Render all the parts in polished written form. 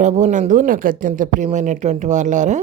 ప్రభునందు నాకు అత్యంత ప్రియమైనటువంటి వాళ్ళారా,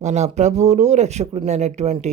మన ప్రభువును రక్షకుడినైనటువంటి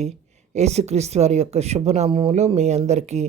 యేసుక్రీస్తు వారి యొక్క శుభనామములో మీ అందరికీ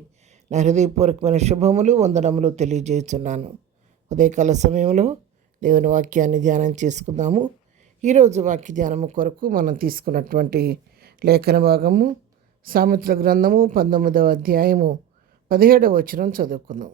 నా హృదయపూర్వకమైన శుభములు వందనములు తెలియజేస్తున్నాను. ఉదయకాల సమయంలో దేవుని వాక్యాన్ని ధ్యానం చేసుకుందాము. ఈరోజు వాక్య ధ్యానము కొరకు మనం తీసుకున్నటువంటి లేఖన భాగము సామెతల గ్రంథము 19వ అధ్యాయము 17వ వచనం చదువుకుందాం.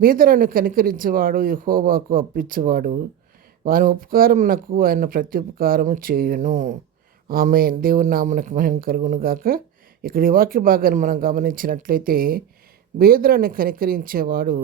బీదలను కనికరించేవాడు యెహోవాకు అప్పించువాడు, వాని ఉపకారమునకు ఆయన ప్రత్యుపకారము చేయును. ఆమేన్. దేవుని నామమునకు మహిమ కలుగును గాక. ఇక్కడ ఈ వాక్య భాగాన్ని మనం గమనించినట్లయితే బీదలను కనికరించేవాడు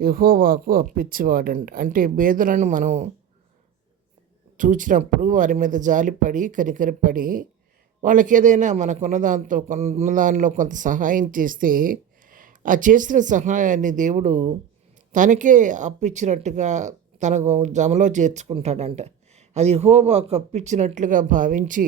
యెహోవాకు అప్పించేవాడు. అంటే బీదలను మనం చూచినప్పుడు వారి మీద జాలిపడి కనికరపడి వాళ్ళకి ఏదైనా ఉన్నదానిలో కొంత సహాయం చేస్తే ఆ చేసిన సహాయాన్ని దేవుడు తనకే అప్పిచ్చినట్టుగా తనకు జమలో చేర్చుకుంటాడంట. అది యెహోవాకు అప్పిచ్చినట్లుగా భావించి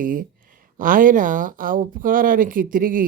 ఆయన ఆ ఉపకారానికి తిరిగి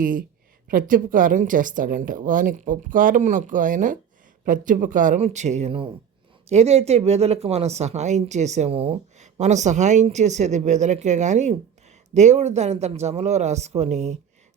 ప్రత్యుపకారం చేస్తాడంట. వాని ఉపకారమునకు ఆయన ప్రత్యుపకారం చేయును. ఏదైతే బీదలకు మనం సహాయం చేసామో మనం సహాయం చేసేది బీదలకే కానీ దేవుడు దాన్ని తన జమలో రాసుకొని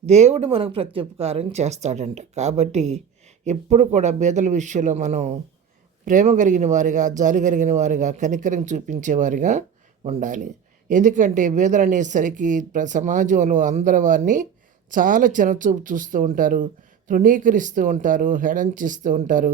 దేవుడు మనకు ప్రత్యుపకారం చేస్తాడంట. కాబట్టి ఎప్పుడు కూడా బీదల విషయంలో మనం ప్రేమ కలిగిన వారిగా, జాలి కలిగిన వారిగా, కనికరం చూపించేవారిగా ఉండాలి. ఎందుకంటే బీదలు అనేసరికి సమాజంలో అందరి వారిని చాలా చిన్నచూపు చూస్తూ ఉంటారు, తృణీకరిస్తూ ఉంటారు, హెళంచిస్తూ ఉంటారు,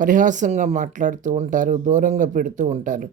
పరిహాసంగా మాట్లాడుతూ ఉంటారు, దూరంగా పెడుతూ ఉంటారు.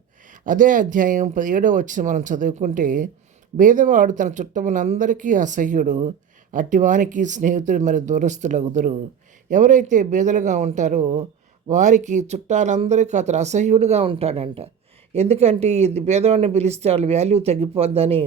అదే అధ్యాయం 17వ వచనం మనం చదువుకుంటే, బీదవాడు తన చుట్టములందరికీ అసహ్యుడు, అట్టివానికి స్నేహితుడు మరి దూరస్తులగుదురు. ఎవరైతే బీదలుగా ఉంటారో వారికి చుట్టాలందరికీ అతను అసహ్యుడిగా ఉంటాడంట. ఎందుకంటే ఇది పేదవాడిని పిలిస్తే వాళ్ళ వాల్యూ తగ్గిపోద్దని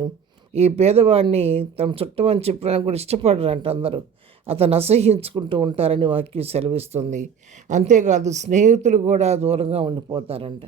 ఈ పేదవాడిని తమ చుట్టమని చెప్పడానికి కూడా ఇష్టపడరంట అందరూ. అతను అసహ్యించుకుంటూ ఉంటారని వాక్యం సెలవిస్తుంది. అంతేకాదు స్నేహితులు కూడా దూరంగా ఉండిపోతారంట.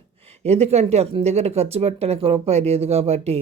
ఎందుకంటే అతని దగ్గర ఖర్చు పెట్టడానికి రూపాయి లేదు కాబట్టి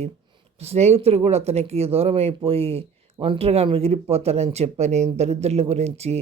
స్నేహితులు కూడా అతనికి దూరం అయిపోయి ఒంటరిగా మిగిలిపోతారని చెప్పని దరిద్రుల గురించి,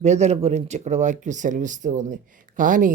బేదల గురించి ఇక్కడ వాక్యం సెలవిస్తూ ఉంది. కానీ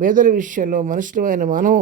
బేదల విషయంలో మనుషులమైన మనం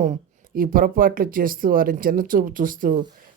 ఈ పొరపాట్లు చేస్తూ వారిని చిన్నచూపు చూస్తూ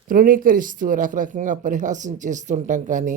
తృణీకరిస్తూ రకరకంగా పరిహాసం చేస్తుంటాం. కానీ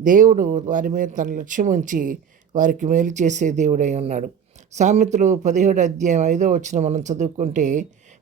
దేవుడు వారి మీద తన లక్ష్యం ఉంచి వారికి మేలు చేసే దేవుడై ఉన్నాడు. సామెతలు 17వ అధ్యాయం 5వ వచనం మనం చదువుకుంటే,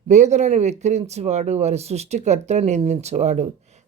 బేదలను వెక్కిరించేవాడు వారి సృష్టికర్తను నిందించేవాడు.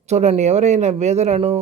చూడండి, ఎవరైనా బేదలను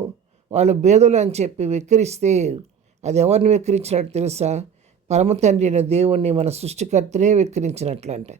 వాళ్ళు బేదలు అని చెప్పి వెక్కిరిస్తే అది ఎవరిని వెక్కిరించినట్టు తెలుసా? పరమ తండ్రి అయిన దేవుణ్ణి, మన సృష్టికర్తనే వెక్కిరించినట్లు అంటే.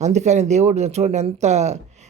అందుకని దేవుడు చూడండి ఎంత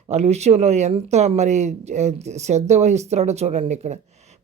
వాళ్ళ విషయంలో ఎంత మరి శ్రద్ధ వహిస్తున్నాడో చూడండి. ఇక్కడ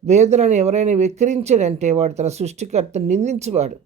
బేదలను ఎవరైనా వెక్కిరించాడంటే వాడు తన సృష్టికర్తను నిందించేవాడు.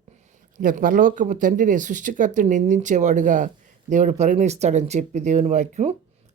పరలోకపు తండ్రిని సృష్టికర్తను నిందించేవాడుగా దేవుడు పరిగణిస్తాడని చెప్పి దేవుని వాక్యం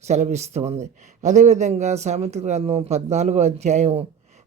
సెలవిస్తుంది. అదేవిధంగా సామెతల గ్రంథం 14వ అధ్యాయం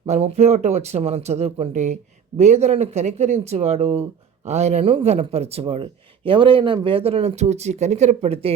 మరి 31వ వచనం మనం చదువుకుంటే, బేదలను కనికరించేవాడు ఆయనను ఘనపరచేవాడు. ఎవరైనా బేదలను చూచి కనికరపడితే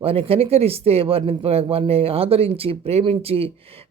వారిని కనికరిస్తే వారిని ఆదరించి ప్రేమించి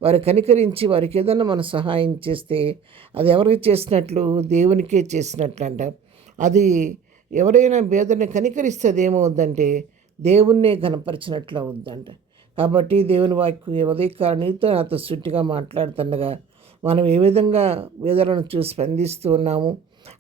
వారి కనికరించి వారికి ఏదైనా మనం సహాయం చేస్తే అది ఎవరికి చేసినట్లు? దేవునికే చేసినట్లంట. అది ఎవరైనా బేదల్ని కనికరిస్తే అదేమవుద్దంటే దేవుణ్ణే ఘనపరిచినట్లు అవుద్దంట. కాబట్టి దేవుని వాక్యం ఉదయకాలం నీతో నాతో సుట్టిగా మాట్లాడుతుండగా మనం ఏ విధంగా బేదలను చూసి స్పందిస్తూ ఉన్నాము.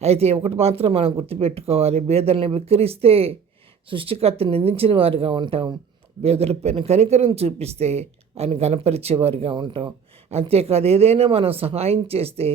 అయితే ఒకటి మాత్రం మనం గుర్తుపెట్టుకోవాలి, బేదల్ని విక్కిరిస్తే సృష్టికర్తను నిందించిన వారిగా ఉంటాం, బేదలపైన కనికరం చూపిస్తే ఆయన గణపరిచేవారిగా ఉంటాం. అంతేకాదు ఏదైనా మనం సహాయం చేస్తే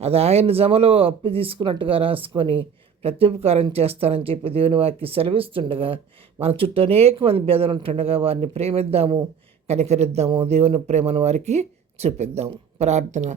అది ఆయన జమలో అప్పు తీసుకున్నట్టుగా రాసుకొని ప్రత్యుపకారం చేస్తానని చెప్పి దేవుని వాక్యం సెలవిస్తుండగా మన చుట్టూ అనేక మంది బేదలు ఉంటుండగా వారిని ప్రేమిద్దాము, కనికరిద్దాము, దేవుని ప్రేమను వారికి చూపిద్దాం. ప్రార్థన.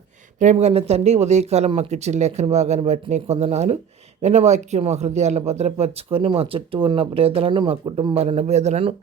ప్రేమగన్న తండ్రి, ఉదయకాలం మాకు ఇచ్చిన లేఖన భాగాన్ని బట్టి కొందనాలు. విన్నవాక్యం మా హృదయాల్లో భద్రపరుచుకొని మా చుట్టూ ఉన్న బేదలను, మా కుటుంబాలున్న బేదలను,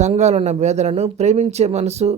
సంఘాలున్న బేదలను ప్రేమించే మనసు,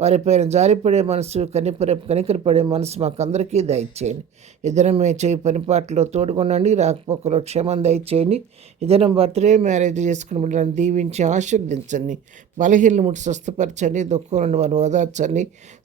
వారిపైన జారిపడే మనసు, కనికరపడే మనసు మాకు అందరికీ దయచేయండి. ఈ దినం మేము చేయి పనిపాట్లో తోడుకొనండి, రాకపోకలో క్షేమం దయచేయండి. ఈ దినం బర్త్డే మ్యారేజ్ చేసుకుని బిడ్డలను దీవించి ఆశీర్వదించండి. బలహీనలు ముట్టి స్వస్థపరచండి, దుఃఖం నుండి వారిని ఓదార్చండి,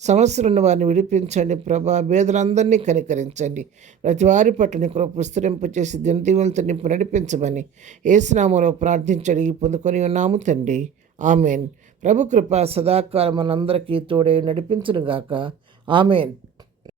సమస్యల నుండి వారిని విడిపించండి. ప్రభా, బేదలందరినీ కనికరించండి. ప్రతి వారి పట్ల నీ కృప విస్తరింపు చేసి దినదీవులతో నింపు నడిపించమని యేసు నామములో ప్రార్థించడి పొందుకొని ఉన్నాము తండ్రి. ఆమెన్. ప్రభు కృప సదాకాలం మనందరికీ తోడే నడిపించునుగాక. ఆమెన్.